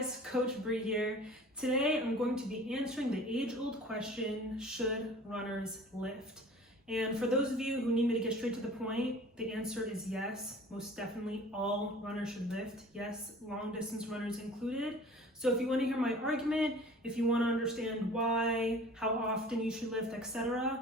guys, Coach Bree here. Today I'm going to be answering the age-old question, should runners lift? And for those of you who need me to get straight to the point, the answer is yes. Most definitely all runners should lift. Yes, long distance runners included. So if you want to hear my argument, if you want to understand why, how often you should lift, etc.,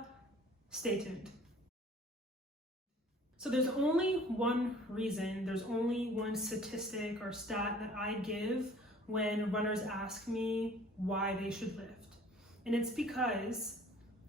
stay tuned. So there's only one reason, there's only one statistic or stat that I give when runners ask me why they should lift. And it's because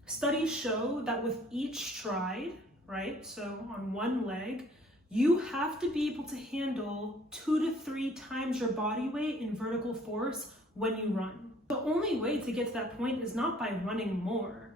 studies show that with each stride, right, so on one leg, you have to be able to handle 2 to 3 times your body weight in vertical force when you run. The only way to get to that point is not by running more,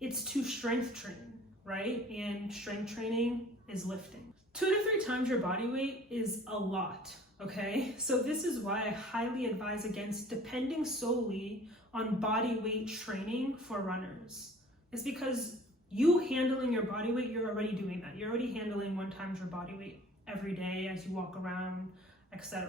it's to strength train, right? And strength training is lifting. 2 to 3 times your body weight is a lot, okay? So this is why I highly advise against depending solely on body weight training for runners. It's because you handling your body weight, you're already doing that. You're already handling 1 times your body weight every day as you walk around, etc.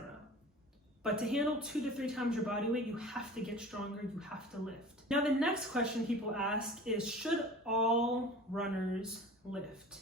But to handle 2 to 3 times your body weight, you have to get stronger, you have to lift. Now the next question people ask is, should all runners lift?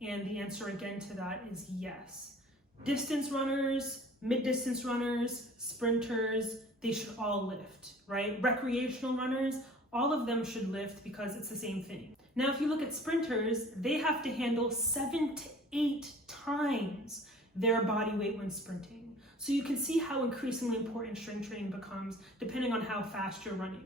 And the answer again to that is yes. Distance runners, mid-distance runners, sprinters, they should all lift, right? Recreational runners, all of them should lift because it's the same thing. Now, if you look at sprinters, they have to handle 7 to 8 times their body weight when sprinting. So you can see how increasingly important strength training becomes depending on how fast you're running.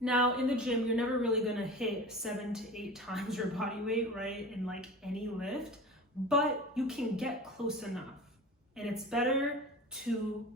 Now, in the gym, you're never really gonna hit 7 to 8 times your body weight, right? In like any lift, but you can get close enough. And it's better to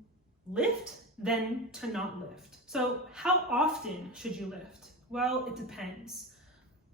lift than to not lift. So how often should you lift? Well, it depends.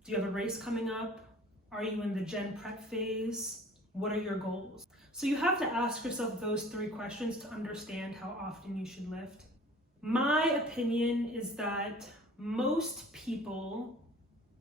Do you have a race coming up? Are you in the gen prep phase? What are your goals? So you have to ask yourself those 3 questions to understand how often you should lift. My opinion is that most people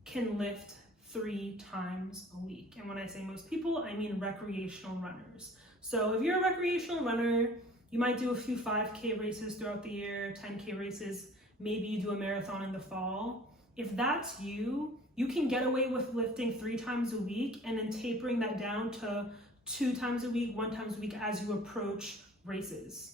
can lift 3 times a week. And when I say most people, I mean recreational runners. So if you're a recreational runner, you might do a few 5K races throughout the year, 10K races, maybe you do a marathon in the fall. If that's you, you can get away with lifting 3 times a week and then tapering that down to 2 times a week, 1 time a week as you approach races,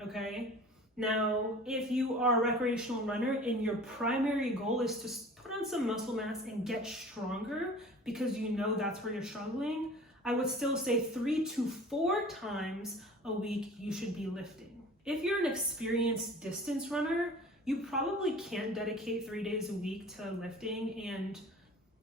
okay? Now, if you are a recreational runner and your primary goal is to put on some muscle mass and get stronger because you know that's where you're struggling, I would still say 3 to 4 times a week you should be lifting. If you're an experienced distance runner, you probably can't dedicate 3 days a week to lifting, and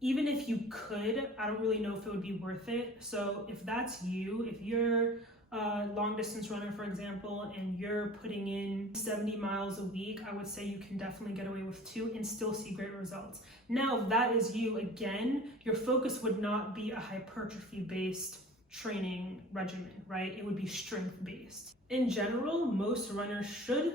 even if you could, I don't really know if it would be worth it. So if that's you, if you're a long distance runner, for example, and you're putting in 70 miles a week, I would say you can definitely get away with 2 and still see great results. Now, if that is you, again, your focus would not be a hypertrophy-based training regimen, right? It would be strength-based. In general, most runners should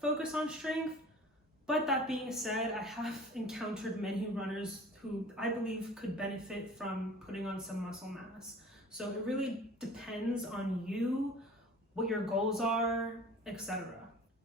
focus on strength, but that being said, I have encountered many runners who I believe could benefit from putting on some muscle mass. So it really depends on you, what your goals are, etc.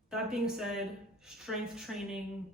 That being said, strength training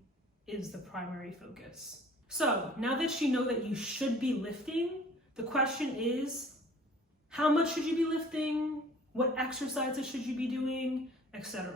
is the primary focus. So now that you know that you should be lifting, the question is, how much should you be lifting? What exercises should you be doing, etc.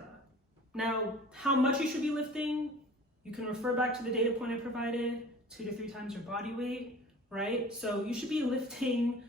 Now, how much you should be lifting, you can refer back to the data point I provided, 2 to 3 times your body weight, right? So you should be lifting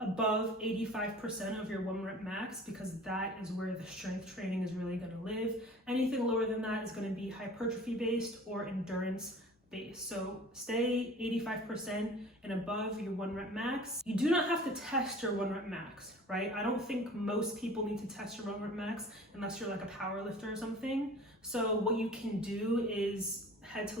above 85% of your 1 rep max because that is where the strength training is really gonna live. Anything lower than that is gonna be hypertrophy based or endurance based. So stay 85% and above your 1 rep max. You do not have to test your 1 rep max, right? I don't think most people need to test your 1 rep max unless you're like a power lifter or something. So what you can do is head to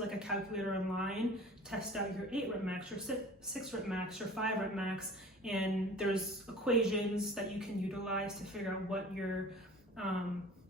like a calculator online, test out your 8 rep max, your 6 rep max, your 5 rep max, and there's equations that you can utilize to figure out what your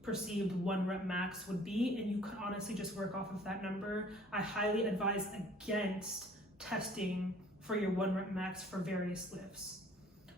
perceived 1 rep max would be, and you can honestly just work off of that number. I highly advise against testing for your 1 rep max for various lifts.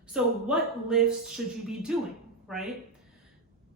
So what lifts should you be doing, right?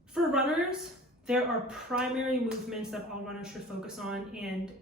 For runners, there are primary movements that all runners should focus on, and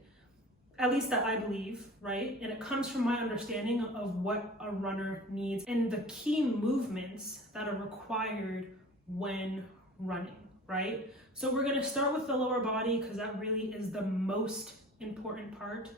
at least that I believe, right? And it comes from my understanding of what a runner needs and the key movements that are required when running, right? So we're gonna start with the lower body because that really is the most important part.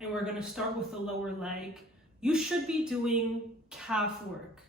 And we're gonna start with the lower leg. You should be doing calf work,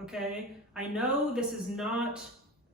okay? I know this is not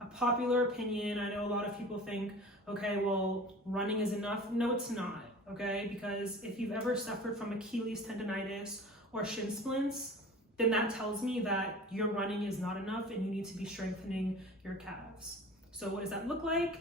a popular opinion. I know a lot of people think, okay, well, running is enough. No, it's not, okay? Because if you've ever suffered from Achilles tendonitis or shin splints, then that tells me that your running is not enough and you need to be strengthening your calves. So what does that look like?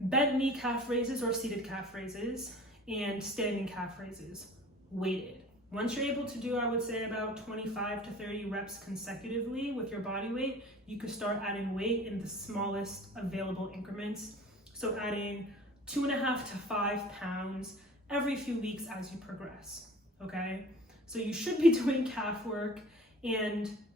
Bent knee calf raises or seated calf raises and standing calf raises, weighted. Once you're able to do, I would say, about 25 to 30 reps consecutively with your body weight, you could start adding weight in the smallest available increments. So adding 2.5 to 5 pounds every few weeks as you progress, okay? So you should be doing calf work, and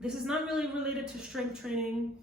this is not really related to strength training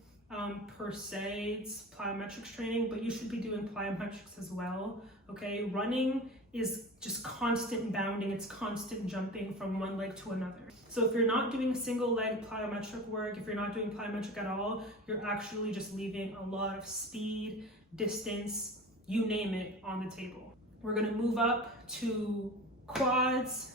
per se, it's plyometrics training, but you should be doing plyometrics as well, okay? Running is just constant bounding, it's constant jumping from one leg to another. So if you're not doing single leg plyometric work, if you're not doing plyometric at all, you're actually just leaving a lot of speed, distance, you name it, on the table. We're gonna move up to quads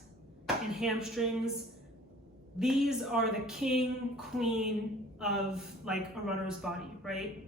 and hamstrings. These are the king, queen of like a runner's body, right?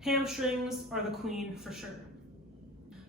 Hamstrings are the queen for sure.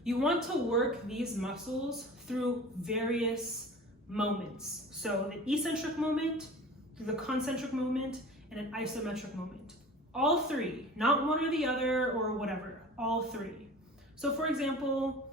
You want to work these muscles through various moments. So the eccentric moment, through the concentric moment, and an isometric moment. All three, not one or the other or whatever, all three. So for example,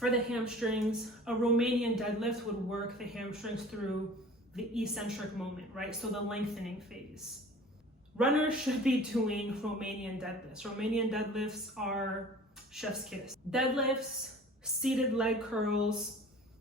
for the hamstrings, a Romanian deadlift would work the hamstrings through the eccentric moment, right? So the lengthening phase. Runners should be doing Romanian deadlifts. Romanian deadlifts are chef's kiss. Deadlifts, seated leg curls,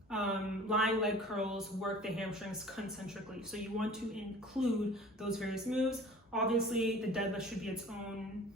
lying leg curls work the hamstrings concentrically. So you want to include those various moves. Obviously, the deadlift should be its own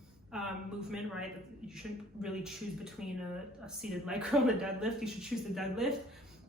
movement, right? You shouldn't really choose between a seated leg curl and a deadlift. You should choose the deadlift.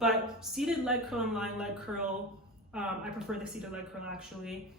But seated leg curl and lying leg curl, I prefer the seated leg curl actually.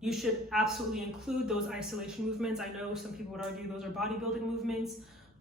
You should absolutely include those isolation movements. I know some people would argue those are bodybuilding movements.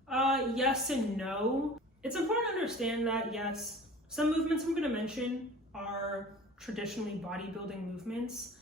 Yes and no. It's important to understand that, yes, some movements I'm going to mention are traditionally bodybuilding movements,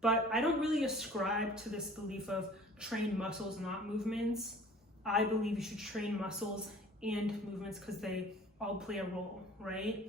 but I don't really ascribe to this belief of train muscles, not movements. I believe you should train muscles and movements because they all play a role, right?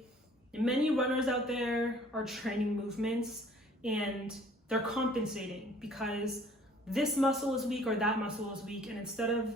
And many runners out there are training movements and they're compensating because this muscle is weak or that muscle is weak, and instead of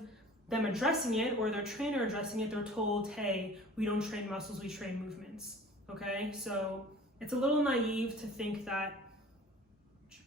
them addressing it or their trainer addressing it, they're told, hey, we don't train muscles, we train movements, okay? So it's a little naive to think that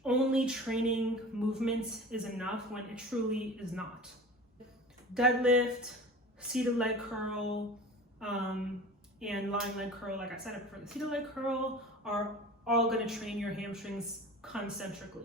only training movements is enough when it truly is not. Deadlift, seated leg curl, and lying leg curl, like I said, I prefer the seated leg curl, are all gonna train your hamstrings concentrically.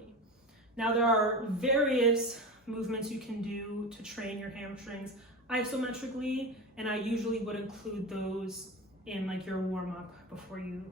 Now there are various movements you can do to train your hamstrings isometrically, and I usually would include those in like your warm-up before you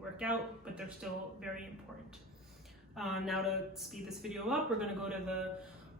work out, but they're still very important. Now to speed this video up, we're going to go to the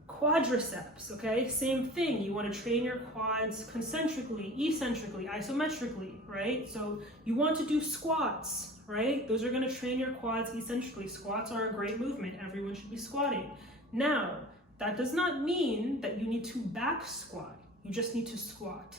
quadriceps, okay? Same thing, you want to train your quads concentrically, eccentrically, isometrically, right? So you want to do squats, right? Those are going to train your quads eccentrically. Squats are a great movement, everyone should be squatting. Now, that does not mean that you need to back squat, you just need to squat.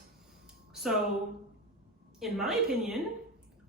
So, in my opinion,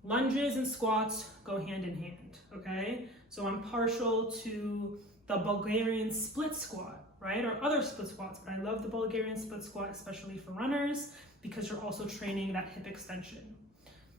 lunges and squats go hand in hand, okay? So I'm partial to the Bulgarian split squat, right? Or other split squats, but I love the Bulgarian split squat, especially for runners, because you're also training that hip extension.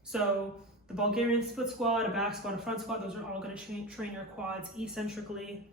So the Bulgarian split squat, a back squat, a front squat, those are all gonna train your quads eccentrically.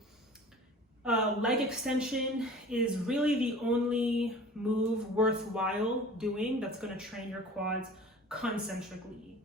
Leg extension is really the only move worthwhile doing that's gonna train your quads concentrically.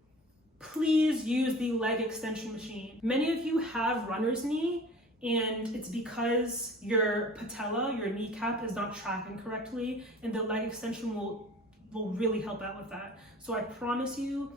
Please use the leg extension machine. Many of you have runner's knee And it's because your patella, your kneecap, is not tracking correctly, and the leg extension will really help out with that. So I promise you,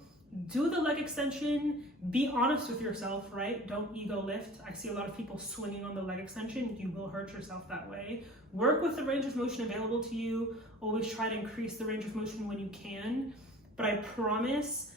do the leg extension, be honest with yourself, right? Don't ego lift. I see a lot of people swinging on the leg extension. You will hurt yourself that way. Work with the range of motion available to you. Always try to increase the range of motion when you can. But I promise,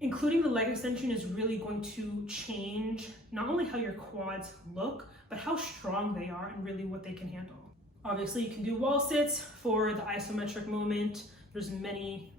including the leg extension is really going to change not only how your quads look, but how strong they are and really what they can handle. Obviously, you can do wall sits for the isometric moment. There's many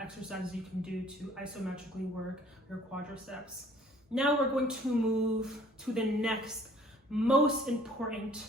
exercises you can do to isometrically work your quadriceps. Now we're going to move to the next most important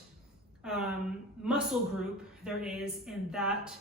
muscle group there is, and that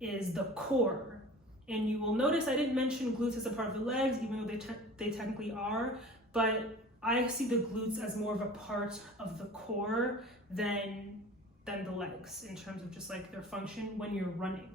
is the core. And you will notice I didn't mention glutes as a part of the legs, even though they technically are, but I see the glutes as more of a part of the core than the legs in terms of just like their function when you're running.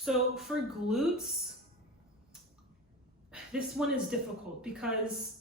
So for glutes, this one is difficult because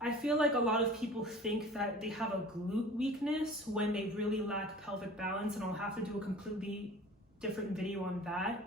I feel like a lot of people think that they have a glute weakness when they really lack pelvic balance, and I'll have to do a completely different video on that.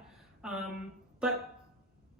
But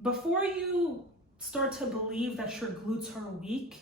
before you start to believe that your glutes are weak,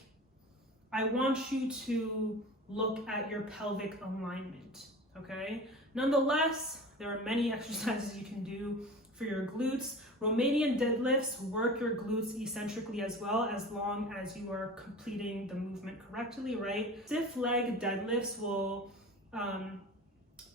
I want you to look at your pelvic alignment, okay? Nonetheless, there are many exercises you can do for your glutes. Romanian deadlifts work your glutes eccentrically as well, as long as you are completing the movement correctly, right? Stiff leg deadlifts will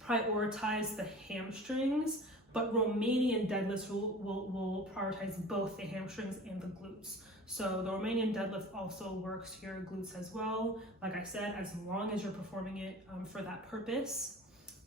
prioritize the hamstrings, but Romanian deadlifts will prioritize both the hamstrings and the glutes. So the Romanian deadlift also works your glutes as well, like I said, as long as you're performing it for that purpose.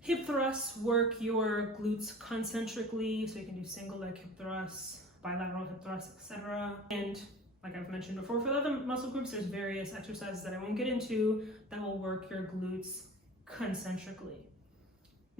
Hip thrusts work your glutes concentrically, so you can do single leg hip thrusts, bilateral hip thrusts, etc. And like I've mentioned before, for the other muscle groups, there's various exercises that I won't get into that will work your glutes concentrically.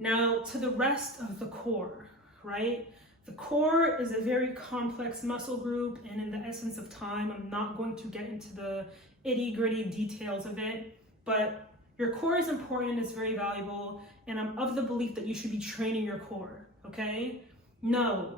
Now to the rest of the core, right? The core is a very complex muscle group, and in the essence of time, I'm not going to get into the itty-gritty details of it, but your core is important, it's very valuable, and I'm of the belief that you should be training your core, okay? No,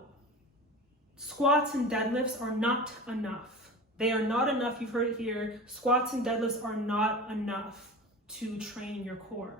squats and deadlifts are not enough. They are not enough, you've heard it here. Squats and deadlifts are not enough to train your core.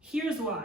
Here's why.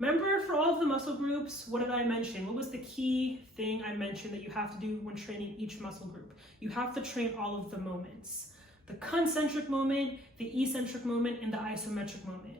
Remember, for all of the muscle groups, what did I mention? What was the key thing I mentioned that you have to do when training each muscle group? You have to train all of the moments. The concentric moment, the eccentric moment, and the isometric moment.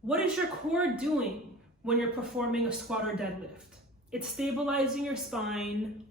What is your core doing when you're performing a squat or deadlift? It's stabilizing your spine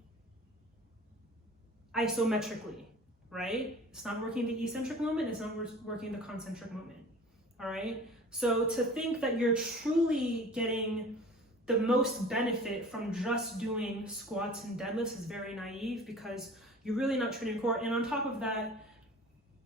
isometrically, right? It's not working the eccentric moment, it's not working the concentric moment, all right? So to think that you're truly getting the most benefit from just doing squats and deadlifts is very naive, because you're really not training your core. And on top of that,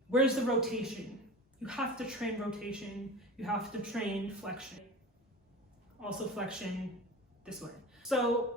where's the rotation? You have to train rotation. You have to train flexion. Also flexion this way. So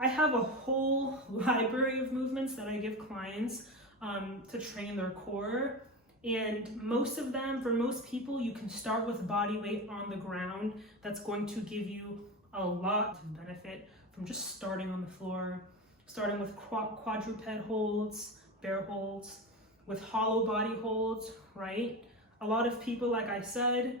I have a whole library of movements that I give clients to train their core. And most of them, for most people, you can start with body weight on the ground. That's going to give you a lot of benefit from just starting on the floor, starting with quadruped holds, bear holds, with hollow body holds, right? A lot of people, like I said,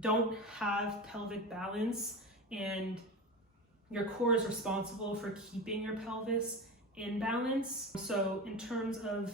don't have pelvic balance, and your core is responsible for keeping your pelvis in balance. So in terms of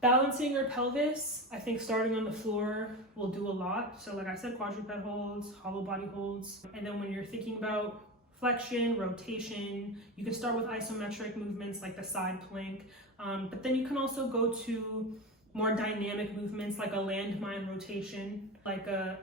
balancing your pelvis, I think starting on the floor will do a lot. So like I said, quadruped holds, hollow body holds. And then when you're thinking about flexion, rotation, you can start with isometric movements like the side plank. But then you can also go to more dynamic movements like a landmine rotation, like a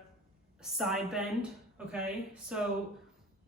side bend, okay? So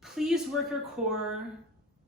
please work your core.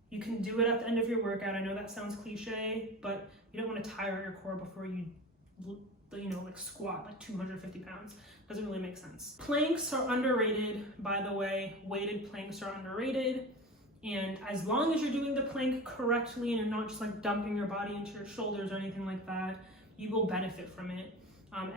You can do it at the end of your workout. I know that sounds cliche, but you don't want to tire your core before you like squat like 250 pounds. Doesn't really make sense. Planks are underrated, by the way. Weighted planks are underrated. And as long as you're doing the plank correctly and you're not just like dumping your body into your shoulders or anything like that, you will benefit from it.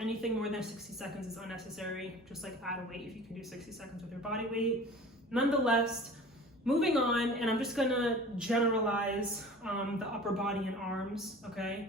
Anything more than 60 seconds is unnecessary. Just like add a weight if you can do 60 seconds with your body weight. Nonetheless, moving on, and I'm just gonna generalize the upper body and arms, okay?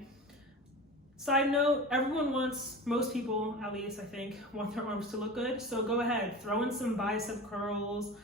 Side note, everyone wants, most people at least I think, want their arms to look good. So go ahead, throw in some bicep curls,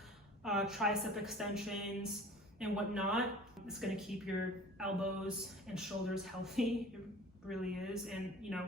tricep extensions, and whatnot. It's gonna keep your elbows and shoulders healthy. It really is. And you know,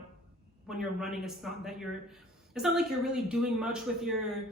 when you're running, it's not like you're really doing much with your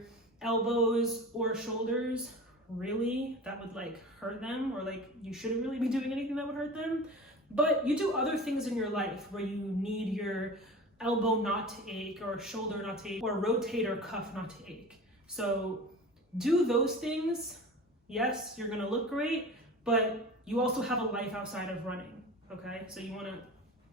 elbows or shoulders, really, that would like hurt them, or like you shouldn't really be doing anything that would hurt them. But you do other things in your life where you need your elbow not to ache, or shoulder not to ache, or rotator cuff not to ache. So do those things. Yes, you're gonna look great, but you also have a life outside of running, okay? So you wanna,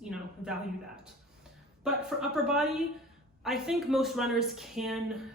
you know, value that. But for upper body, I think most runners can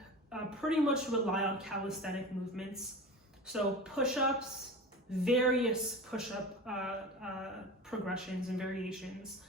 pretty much rely on calisthenic movements. So push-ups, various push-up progressions and variations,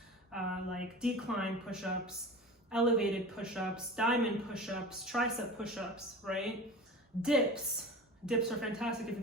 like decline push-ups, elevated push-ups, diamond push-ups, tricep push-ups, right? Dips are fantastic if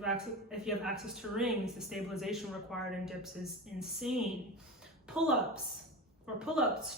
you have access to rings. The stabilization required in dips is insane. Pull-ups,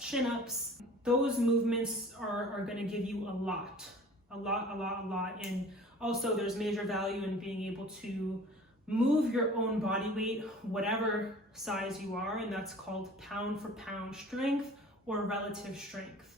chin-ups, those movements are gonna give you a lot. And also there's major value in being able to move your own body weight, whatever size you are, and that's called pound for pound strength or relative strength.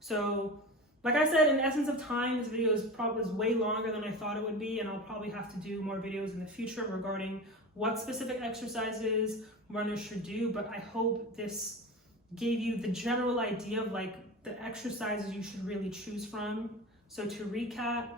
So like I said, in the essence of time, this video is way longer than I thought it would be, and I'll probably have to do more videos in the future regarding what specific exercises runners should do, but I hope this gave you the general idea of like the exercises you should really choose from. So to recap,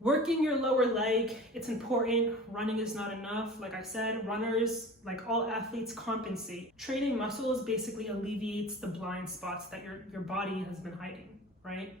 working your lower leg, it's important. Running is not enough. Like I said, runners, like all athletes, compensate. Training muscles basically alleviates the blind spots that your body has been hiding, right?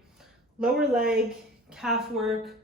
Lower leg, calf work,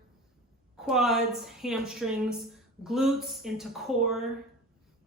quads, hamstrings, glutes into core,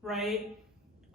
right?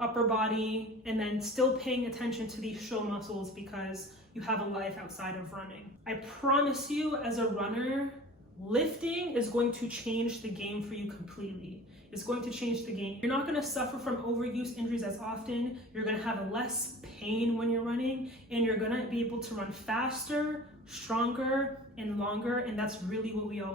Upper body, and then still paying attention to these show muscles because you have a life outside of running. I promise you, as a runner, lifting is going to change the game for you completely. It's going to change the game. You're not going to suffer from overuse injuries as often. You're going to have less pain when you're running, and you're going to be able to run faster, stronger, and longer, and that's really what we all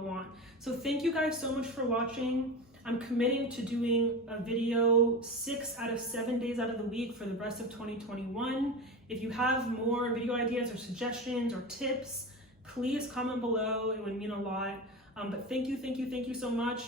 want. So thank you guys so much for watching. I'm committing to doing a video 6 out of 7 days out of the week for the rest of 2021. If you have more video ideas or suggestions or tips, please comment below. It would mean a lot. But thank you so much.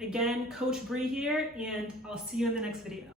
Again, Coach Bree here, and I'll see you in the next video.